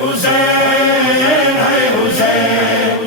हुसैन है हुसैन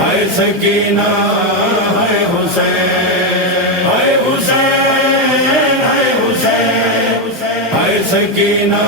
है सकीना है हुसैन है हुसैन है हुसैन है सकीना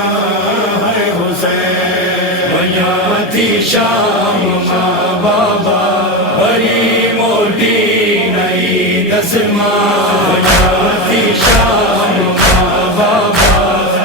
है हुसैन वहाँ थी शाम माँ बाबा बड़ी मोटी नई दसमां वहाँ थी शाम माँ बाबा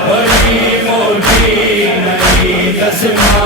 बड़ी मोटी नई दसमां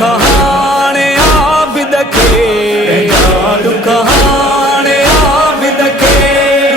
कहाने आबिद के कहाने आबिद के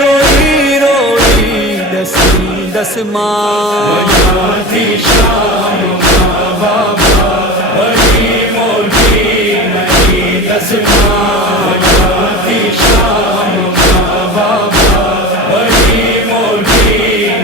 रोई रोई दसी दसमां थी शाम माँ बाबा बड़ी मोटी नई दसमां थी शाम माँ बाबा बड़ी मोटी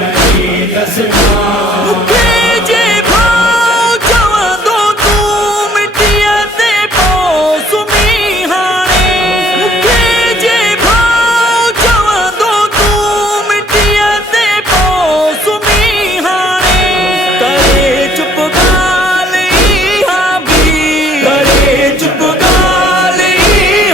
नई दसमां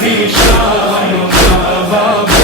थी शाम माँ बाबा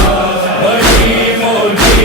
बड़ी मोटी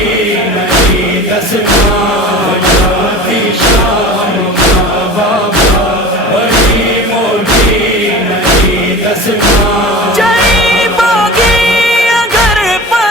नई दसमां थी शाम माँ बाबा बड़ी मोटी नई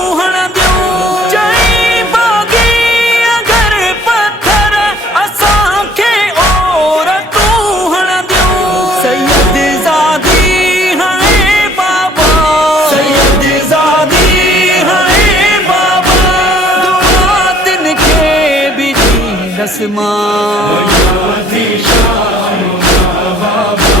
दसमां थी शाम माँ बाबा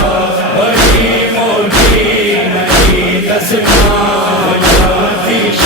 बड़ी मोटी नई दसमां थी शाम माँ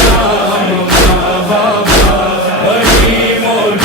बाबा बड़ी मोटी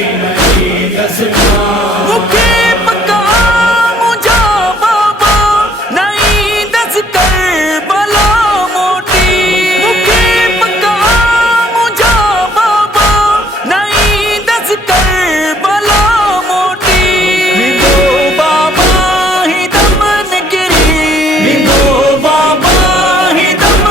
नई दसमां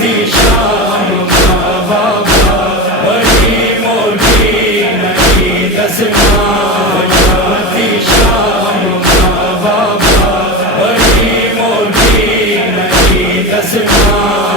थी शाम माँ बाबा बड़ी मोटी नई दसमां थी शाम माँ बाबा बड़ी मोटी नई दसमां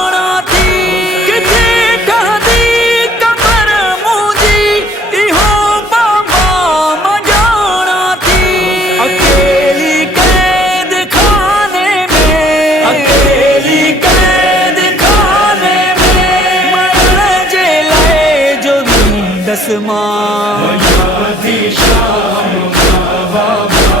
थी शाम माँ बाबा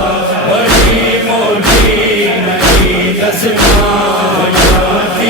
बड़ी मोटी नई दसमां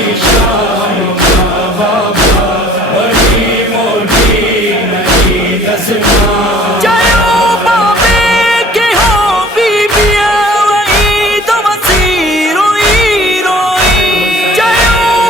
थी शाम माँ बाबा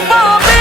बड़ी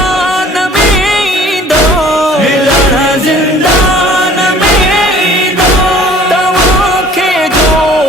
मोटी नई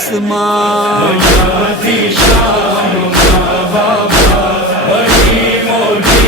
दसमां थी शाम माँ बाबा बड़ी मोटी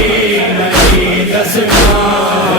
नई दसमां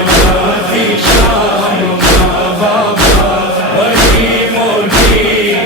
थी शाम माँ बाबा बड़ी मोटी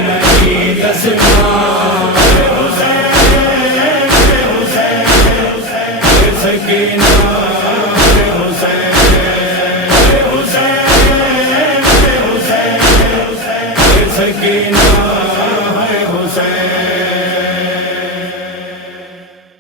नई दसमां हुसैन हुसैन सकीना